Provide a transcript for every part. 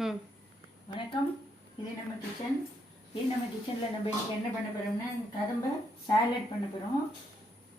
வணக்கம். இது நம்ம கிச்சன். நம்ம கிச்சனில் நம்ம இன்றைக்கி என்ன பண்ண போகிறோம்னா கதம்ப சாலட் பண்ண போகிறோம்.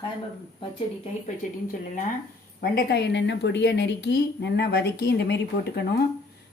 கதம்ப பச்சடி, தயிர் பச்சடின்னு சொல்லலாம். வெண்டைக்காயை நல்லா பொடியாக நறுக்கி நல்லா வதக்கி இந்தமாரி போட்டுக்கணும்.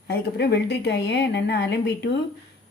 அதுக்கப்புறம் வெள்ளரிக்காயை நல்லா அலம்பிட்டு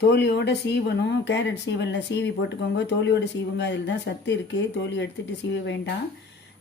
தோலியோடு சீவணும். கேரட் சீவனில் சீவி போட்டுக்கோங்க. தோலியோடு சீவுங்க, அதில் தான் சத்து இருக்குது. தோலி எடுத்துகிட்டு சீவ வேண்டாம்.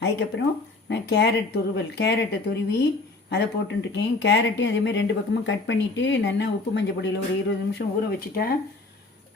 அதுக்கப்புறம் நான் கேரட்டை துருவி அதை போட்டுருக்கேன். கேரட்டையும் அதேமாதிரி 2 பக்கமும் கட் பண்ணிவிட்டு நல்லா உப்பு மஞ்சள் பொடியில் ஒரு 20 நிமிஷம் ஊற வச்சுட்டா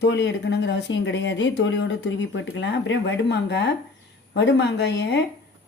தோலி எடுக்கணுங்கிற அவசியம் கிடையாது. தோலியோடு துருவி போட்டுக்கலாம். அப்புறம் வடுமாங்காயை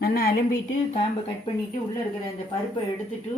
நல்லா அலம்பிட்டு காம்பை கட் பண்ணிவிட்டு உள்ளே இருக்கிற அந்த பருப்பை எடுத்துட்டு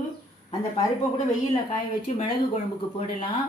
அந்த பருப்பை கூட வெயிலில் காய வச்சு மிளகு குழம்புக்கு போடலாம்.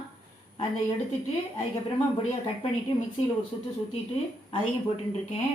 அதை எடுத்துட்டு அதுக்கப்புறமா பொடியாக கட் பண்ணிவிட்டு மிக்சியில் ஒரு சுற்றிட்டு அதையும் போட்டுருக்கேன்.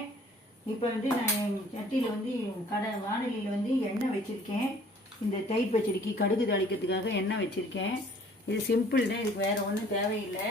இப்போ நான் சட்டியில் வானலியில் எண்ணெய் வச்சுருக்கேன். இந்த தயிர் பச்சடிக்கு கடுகு தாளிக்கிறதுக்காக எண்ணெய் வச்சுருக்கேன். இது சிம்பிள் தான், இதுக்கு வேறு ஒன்றும் தேவையில்லை.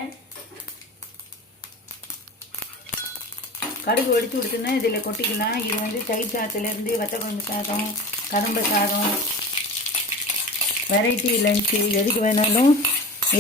கடுகு வெடித்து கொடுத்துன்னா இதில் கொட்டிக்கலாம். இது தயிர் சாதத்துலேருந்து வத்தக்குழம்பு சாதம், கதம்ப சாதம், வெரைட்டி லஞ்சு எதுக்கு வேணாலும்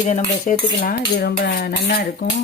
இதை நம்ம சேர்த்துக்கலாம். இது ரொம்ப நல்லா இருக்கும்.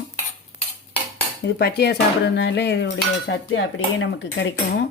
இது பச்சையாக சாப்பிட்றதுனால இதனுடைய சத்து அப்படியே நமக்கு கிடைக்கும்.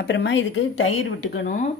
அப்புறமா இதுக்கு தயிர் விட்டுக்கணும்.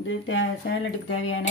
இது சேலட்டுக்கு தேவையான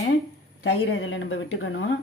தயிரை இதில் நம்ம விட்டுக்கணும்.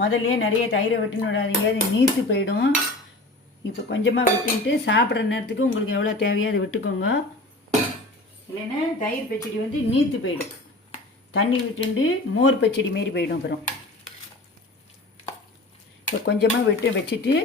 முதல்லையே நிறைய தயிரை விட்டுன்னு விடாதீங்க, அது நீர்த்து போயிடும். இப்போ கொஞ்சமாக விட்டுட்டு சாப்பிட்ற நேரத்துக்கு உங்களுக்கு எவ்வளோ தேவையோ அதை விட்டுக்கோங்க. இல்லைன்னா தயிர் பச்சடி நீர்த்து போயிடும். தண்ணி விட்டுண்டு மோர் பச்சடி மாரி போயிடும். அப்புறம் இப்போ கொஞ்சமாக விட்டு வச்சுட்டு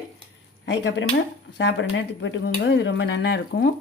அதுக்கப்புறமா சாப்பிட்ற நேரத்துக்கு போட்டுக்கோங்க. இது ரொம்ப நல்லாயிருக்கும்.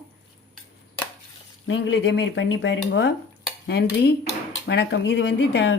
நீங்களும் இதேமாரி பண்ணி பாருங்க. நன்றி, வணக்கம். இது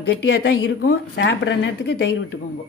கெட்டியாக தான் இருக்கும். சாப்பிட்ற நேரத்துக்கு தயிர் விட்டுக்கோங்க.